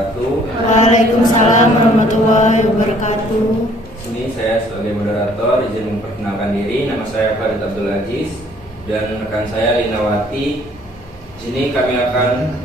wabarakatuh. Waalaikumsalam warahmatullahi wabarakatuh. Ini saya sebagai moderator izin memperkenalkan diri. Nama saya Farid Abdul Aziz dan rekan saya Linawati. Sini kami akan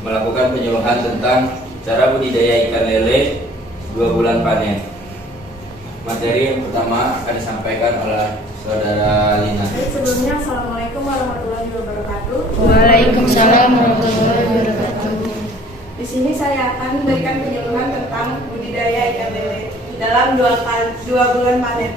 melakukan penyuluhan tentang cara budidaya ikan lele 2 bulan panen. Materi yang pertama akan disampaikan oleh Saudara Lina. Sebelumnya, Assalamualaikum warahmatullahi wabarakatuh. Waalaikumsalam warahmatullahi wabarakatuh. Di sini saya akan memberikan penyuluhan tentang budidaya ikan lele dalam 2 bulan panen.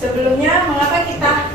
Sebelumnya, mengapa kita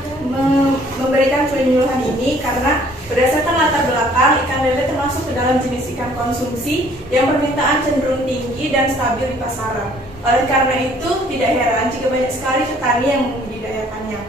memberikan penyuluhan ini? Karena berdasarkan latar belakang, ikan lele termasuk ke dalam jenis ikan konsumsi yang permintaan cenderung tinggi dan stabil di pasaran. Oleh karena itu, tidak heran jika banyak sekali petani yang membudidayakannya.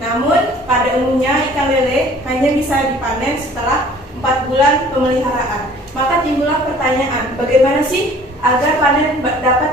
Namun, pada umumnya ikan lele hanya bisa dipanen setelah 4 bulan pemeliharaan. Maka timbullah pertanyaan, bagaimana sih agar panen dapat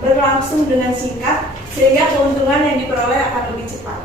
berlangsung dengan singkat sehingga keuntungan yang diperoleh akan lebih cepat.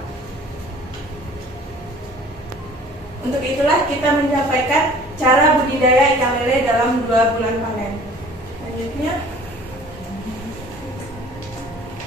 Untuk itulah kita menyampaikan cara budidaya ikan lele dalam 2 bulan panen. Selanjutnya,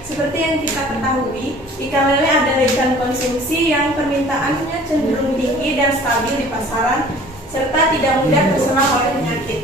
seperti yang kita ketahui, ikan lele adalah ikan konsumsi yang permintaannya cenderung tinggi dan stabil di pasaran, serta tidak mudah terserang oleh penyakit.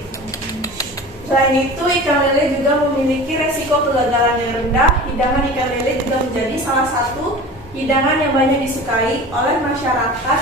Selain itu, ikan lele juga memiliki resiko kegagalan yang rendah. Hidangan ikan lele juga menjadi salah satu hidangan yang banyak disukai oleh masyarakat,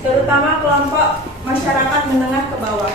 terutama kelompok masyarakat menengah ke bawah.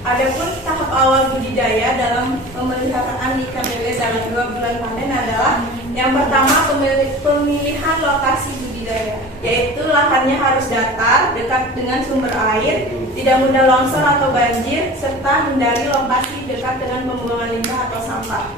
Adapun tahap awal budidaya dalam pemeliharaan ikan lele dalam 2 bulan panen adalah yang pertama pemilihan lokasi budidaya, yaitu lahannya harus datar, dekat dengan sumber air, tidak mudah longsor atau banjir, serta hindari lokasi dekat dengan pembuangan limbah atau sampah.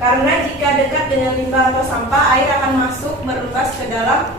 Karena jika dekat dengan limbah atau sampah, air akan masuk merupas ke dalam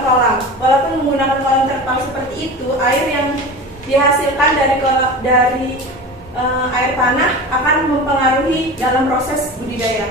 kolam. Walaupun menggunakan kolam terpal seperti itu, air yang dihasilkan dari air tanah akan mempengaruhi dalam proses budidaya.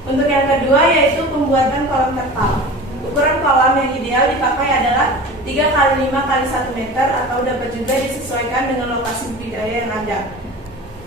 Untuk yang kedua yaitu pembuatan kolam terpal. Ukuran kolam yang ideal dipakai adalah 3 x 5 x 1 meter atau dapat juga disesuaikan dengan lokasi budidaya yang ada.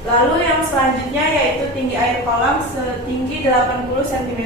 Lalu yang selanjutnya yaitu tinggi air kolam setinggi 80 cm.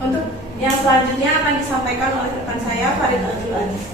Untuk yang selanjutnya akan disampaikan oleh rekan saya Farid Abdul Aziz.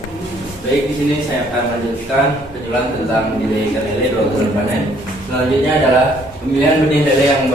Baik, di sini saya akan melanjutkan penyuluhan tentang budidaya ikan lele 2 bulan panen. Selanjutnya adalah pemilihan benih lele yang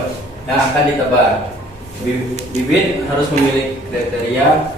akan ditebar. Bibit harus memiliki kriteria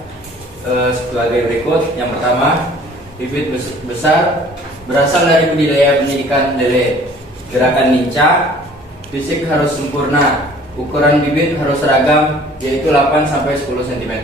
sebagai berikut. Yang pertama, bibit besar berasal dari budidaya benih ikan lele. Gerakan lincah, fisik harus sempurna. Ukuran bibit harus seragam, yaitu 8-10 cm.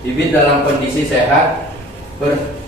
Bibit dalam kondisi sehat,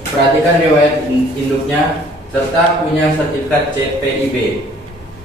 perhatikan riwayat induknya, serta punya sertifikat CPIB.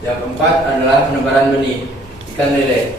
Yang keempat adalah penebaran benih ikan lele.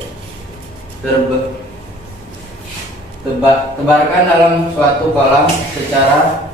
Tebarkan dalam suatu kolam secara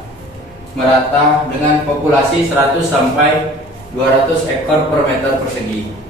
merata dengan populasi 100-200 ekor per meter persegi.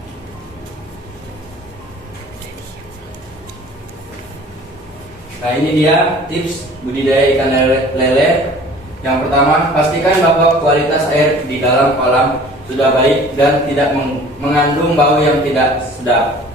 Nah, ini dia tips budidaya ikan lele. Yang pertama, pastikan bahwa kualitas air di dalam kolam sudah baik dan tidak mengandung bau yang tidak sedap.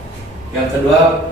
Yang kedua,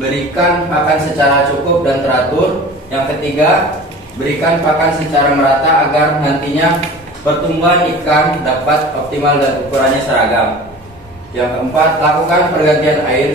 berikan pakan secara cukup dan teratur. Yang ketiga, berikan pakan secara merata agar nantinya pertumbuhan ikan dapat optimal dan ukurannya seragam. Yang keempat, lakukan pergantian air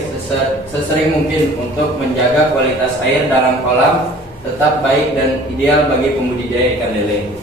sesering mungkin untuk menjaga kualitas air dalam kolam tetap baik dan ideal bagi pembudidaya ikan lele.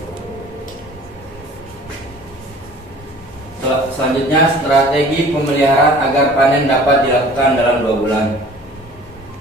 Selanjutnya, strategi pemeliharaan agar panen dapat dilakukan dalam 2 bulan.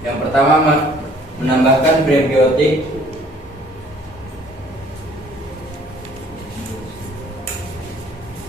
Yang pertama, menambahkan prebiotik.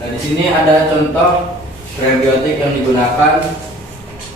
Nah, di sini ada contoh prebiotik yang digunakan.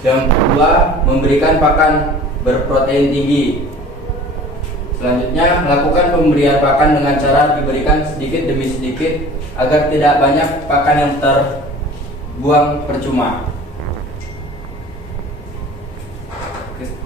Yang kedua, memberikan pakan berprotein tinggi. Selanjutnya, melakukan pemberian pakan dengan cara diberikan sedikit demi sedikit agar tidak banyak pakan yang terbuang percuma.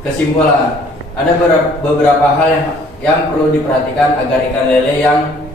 Kesimpulan, ada beberapa hal yang perlu diperhatikan agar ikan lele yang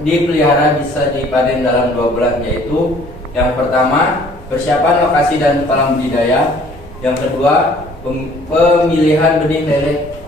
dipelihara bisa dipanen dalam 2 bulan, yaitu yang pertama, persiapan lokasi dan kolam budidaya. Yang kedua, pemilihan benih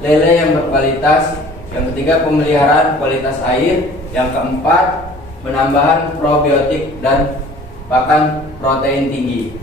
lele yang berkualitas. Yang ketiga, pemeliharaan kualitas air. Yang keempat, penambahan probiotik dan pakan protein tinggi.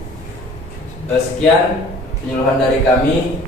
Sekian penyuluhan dari kami.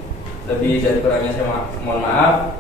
Lebih dari kurangnya saya mohon maaf.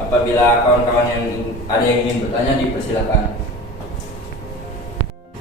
Apabila kawan-kawan yang ada yang ingin bertanya, dipersilakan.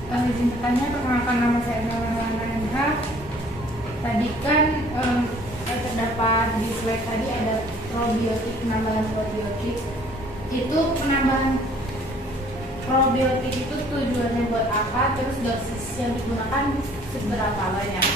Izin bertanya, perkenalkan nama saya Maulana NH. Tadi kan terdapat di slide tadi ada probiotik, penambahan probiotik. Itu penambahan probiotik itu tujuannya buat apa? Terus dosis yang digunakan seberapa banyak?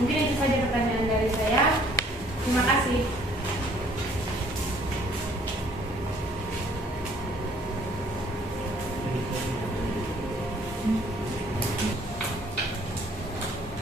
Mungkin itu saja pertanyaan dari saya. Terima kasih.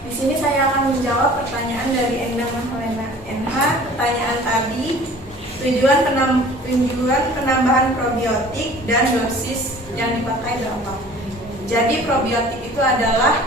Di sini saya akan menjawab pertanyaan dari Endang Maulana NH. Pertanyaan tadi, tujuan penambahan probiotik dan dosis yang dipakai berapa. Jadi probiotik itu adalah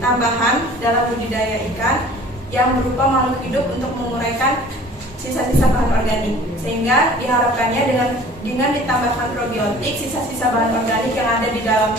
tambahan dalam budidaya ikan yang berupa makhluk hidup untuk menguraikan sisa-sisa bahan organik, sehingga diharapkannya dengan ditambahkan probiotik, sisa-sisa bahan organik yang ada di dalam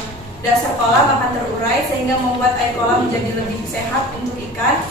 dasar kolam akan terurai sehingga membuat air kolam menjadi lebih sehat untuk ikan,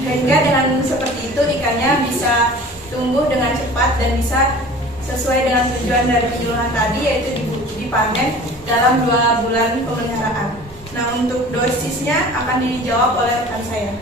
sehingga dengan seperti itu ikannya bisa tumbuh dengan cepat dan bisa sesuai dengan tujuan dari penyuluhan tadi, yaitu dipanen dalam 2 bulan pemeliharaan. Nah, untuk dosisnya akan dijawab oleh rekan saya.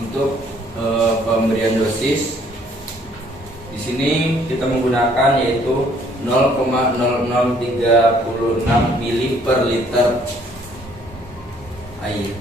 Untuk pemberian dosis, di sini kita menggunakan yaitu 0,0036 mili per liter air.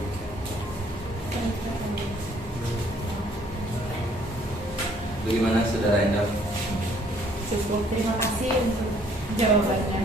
Bagaimana saudara Endang? Cukup, terima kasih untuk jawabannya.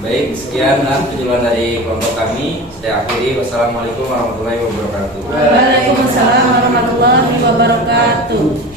Baik, sekian penyuluhan dari kelompok kami. Saya akhiri. Wassalamualaikum warahmatullahi wabarakatuh. Waalaikumsalam warahmatullahi wabarakatuh.